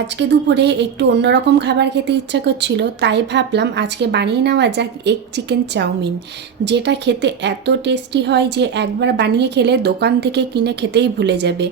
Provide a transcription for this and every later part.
আজকে দুপুরে একটু অন্যরকম খাবার খেতে ইচ্ছা করছিল, তাই ভাবলাম আজকে বানিয়ে নেওয়া যাক এগ চিকেন চাউমিন, যেটা খেতে এত টেস্টি হয় যে একবার বানিয়ে খেলে দোকান থেকে কিনে খেতেই ভুলে যাবে।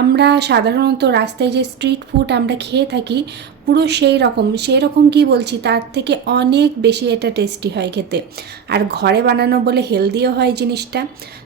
আমরা সাধারণত রাস্তায় যে স্ট্রিট ফুড আমরা খেয়ে থাকি, পুরো সেই রকম কি বলছি, তার থেকে অনেক বেশি এটা টেস্টি হয় খেতে। আর ঘরে বানানো বলে হেলদিও হয় জিনিসটা।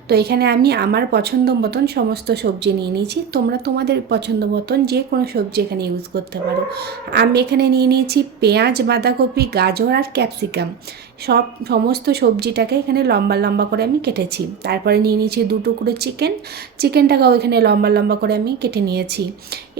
তো এখানে আমি আমার পছন্দ মতন সমস্ত সবজি নিয়ে নিয়েছি, তোমরা তোমাদের পছন্দ মতন যে কোনো সবজি এখানে ইউজ করতে পারো। আমি এখানে নিয়ে নিয়েছি পেঁয়াজ, বাঁধাকপি, গাজর আর ক্যাপসিকাম। সমস্ত সবজিটাকে এখানে লম্বা লম্বা করে আমি কেটেছি। তারপরে নিয়ে নিয়েছি 2 টুকরো চিকেনটাকেও এখানে লম্বা লম্বা করে আমি কেটে নিয়েছি।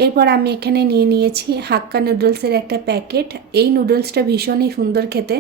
এরপর আমি এখানে নিয়ে নিয়েছি হাক্কা নুডলসের একটা প্যাকেট। এই নুডলসটা ভীষণই সুন্দর খেতে,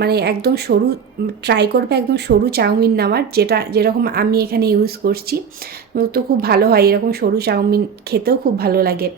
মানে একদম সরু, ট্রাই করবে একদম সরু চাউমিন নেওয়ার, যেরকম আমি এখানে ইউজ করছি। তো খুব ভালো হয়, এরকম সরু চাউমিন খেতেও খুব ভালো লাগে।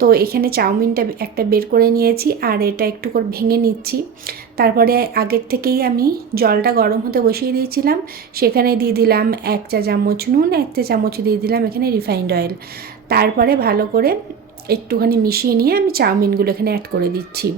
তো এখানে চাউমিনটা একটা বের করে নিয়েছি আর এটা একটু করে ভেঙে নিচ্ছি। তারপরে আগের থেকেই আমি জলটা গরম হতে বসিয়ে দিয়েছিলাম, সেখানে দিয়ে দিলাম 1 চা চামচ নুন, 1 চা চামচ দিয়ে দিলাম এখানে রিফাইন্ড অয়েল। তারপরে ভালো করে একটুখানি মিশিয়ে নিয়ে আমি চাউমিনগুলো এখানে অ্যাড করে দিচ্ছি।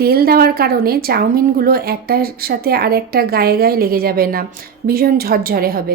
তেল দেওয়ার কারণে চাউমিনগুলো একটার সাথে আর একটা গায়ে গায়ে লেগে যাবে না, ভীষণ ঝরঝরে হবে।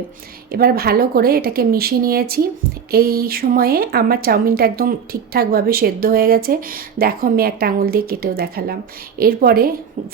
এবার ভালো করে এটাকে মিশিয়ে নিয়েছি। এই সময়ে আমার চাউমিনটা একদম ঠিকঠাকভাবে সেদ্ধ হয়ে গেছে। দেখো, আমি একটা আঙুল দিয়ে কেটেও দেখালাম। এরপরে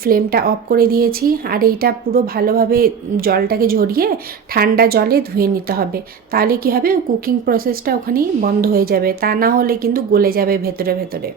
ফ্লেমটা অফ করে দিয়েছি আর এইটা পুরো ভালোভাবে জলটাকে ঝরিয়ে ঠান্ডা জলে ধুয়ে নিতে হবে। তাহলে কি হবে, কুকিং প্রসেসটা ওখানেই বন্ধ হয়ে যাবে, তা না হলে কিন্তু গলে যাবে ভেতরে ভেতরে।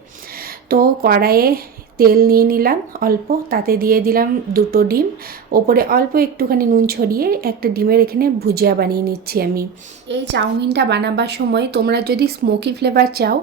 তো কড়াইয়ে তেল নিয়ে নিলাম অল্প, তাতে দিয়ে দিলাম 2টো ডিম, ওপরে অল্প একটুখানি নুন ছড়িয়ে একটা ডিমের এখানে ভুজিয়া বানিয়ে নিচ্ছি আমি। এই চাউমিনটা বানাবার সময় তোমরা যদি স্মোকি ফ্লেভার চাও,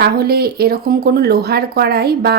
তাহলে এরকম কোনো লোহার কড়াই বা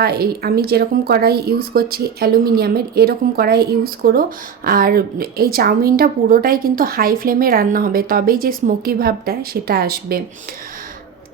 আমি যেরকম কড়াই ইউজ করছি অ্যালুমিনিয়ামের, এরকম কড়াই ইউজ করো। আর এই চাউমিনটা পুরোটাই কিন্তু হাই ফ্লেমে রান্না হবে, তবেই যে স্মোকি ভাবটা সেটা আসবে।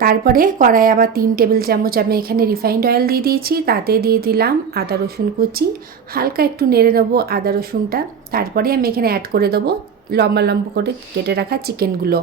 তারপরে কড়াই আবার 3 টেবিল চামচ আমি এখানে রিফাইন্ড অয়েল দিয়ে দিয়েছি, তাতে দিয়ে দিলাম আদা রসুন কুচি, হালকা একটু নেড়ে নেবো আদা রসুনটা। তারপরে আমি এখানে অ্যাড করে দেবো লম্বা লম্বা করে কেটে রাখা চিকেনগুলো।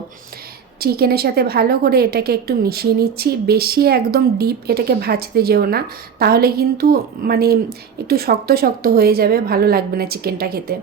চিকেনের সাথে ভালো করে এটাকে একটু মিশিয়ে নিচ্ছি। বেশি একদম ডিপ এটাকে ভাজতে যেও না, তাহলে কিন্তু মানে একটু শক্ত শক্ত হয়ে যাবে, ভালো লাগবে না চিকেনটা খেতে।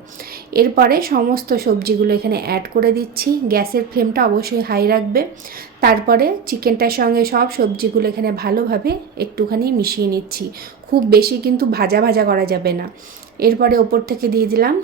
এরপরে সমস্ত সবজিগুলো এখানে অ্যাড করে দিচ্ছি, গ্যাসের ফ্লেমটা অবশ্যই হাই রাখবে। তারপরে চিকেনটার সঙ্গে সব সবজিগুলো এখানে ভালোভাবে একটুখানি মিশিয়ে নিচ্ছি, খুব বেশি কিন্তু ভাজা ভাজা করা যাবে না। এরপরে ওপর থেকে দিয়ে দিলাম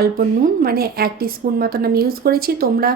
অল্প নুন, মানে 1 টিস্পুন মতন আমি ইউজ করেছি, তোমরা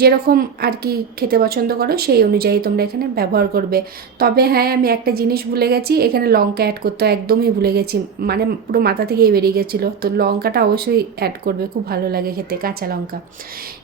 যেরকম আর কি খেতে পছন্দ করো সেই অনুযায়ী তোমরা এখানে ব্যবহার করবে। তবে হ্যাঁ, আমি একটা জিনিস ভুলে গেছি, এখানে লঙ্কা অ্যাড করতে একদমই ভুলে গেছি, মানে পুরো মাথা থেকেই বেরিয়ে গেছিলো। তো লঙ্কাটা অবশ্যই অ্যাড করবে, খুব ভালো লাগে খেতে কাঁচা লঙ্কা।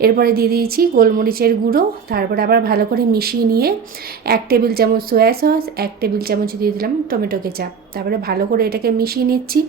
এরপরে দিয়ে দিয়েছি গোলমরিচের গুঁড়ো। তারপরে আবার ভালো করে মিশিয়ে নিয়ে 1 টেবিল চামচ সয়া সস, 1 টেবিল চামচ দিয়ে দিলাম টমেটো কেচাপ। তারপরে ভালো করে এটাকে মিশিয়ে নিচ্ছি।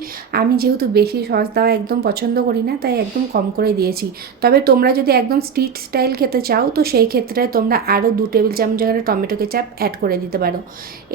আমি যেহেতু বেশি সস দেওয়া একদম পছন্দ করি না, তাই একদম কম করে দিয়েছি। তবে তোমরা যদি একদম স্ট্রিট স্টাইল খেতে চাও, তো সেই ক্ষেত্রে তোমরা আরও 2 টেবিল চামচ এখানে টমেটো কেচাপ অ্যাড করে দিতে পারো।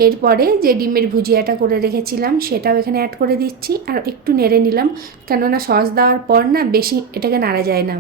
এরপরে যে ডিমের ভুজিয়াটা করে রেখেছিলাম সেটাও এখানে অ্যাড করে দিচ্ছি আর একটু নেড়ে নিলাম, কেননা সস দেওয়ার পর না বেশি এটাকে নাড়া যায় না।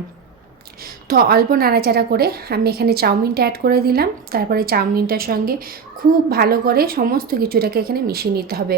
তো অল্প নাড়াচাড়া করে আমি এখানে চাউমিনটা অ্যাড করে দিলাম। তারপরে চাউমিনটার সঙ্গে খুব ভালো করে সমস্ত কিছুটাকে এখানে মিশিয়ে নিতে হবে।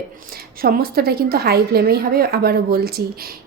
সমস্তটা কিন্তু হাই ফ্লেমেই হবে, আবারও বলছি।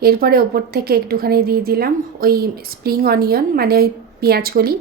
এরপরে ওপর থেকে একটুখানি দিয়ে দিলাম ওই স্প্রিং অনিয়ন, মানে ওই পেঁয়াজকলি।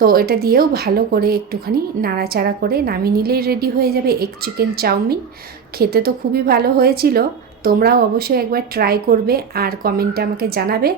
তো এটা দিয়েও ভালো করে একটুখানি নাড়াচাড়া করে নামিয়ে নিলেই রেডি হয়ে যাবে এগ চিকেন চাউমিন। খেতে তো খুবই ভালো হয়েছিল, তোমরাও অবশ্যই একবার ট্রাই করবে আর কমেন্টে আমাকে জানাবে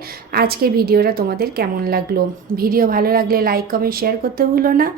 আজকের ভিডিওটা তোমাদের কেমন লাগলো। ভিডিও ভালো লাগলে লাইক কমেন্ট শেয়ার করতে ভুলো না।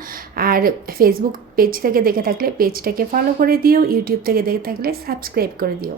আর ফেসবুক পেজ থেকে দেখে থাকলে পেজটাকে ফলো করে দিও, ইউটিউব থেকে দেখে থাকলে সাবস্ক্রাইব করে দিও।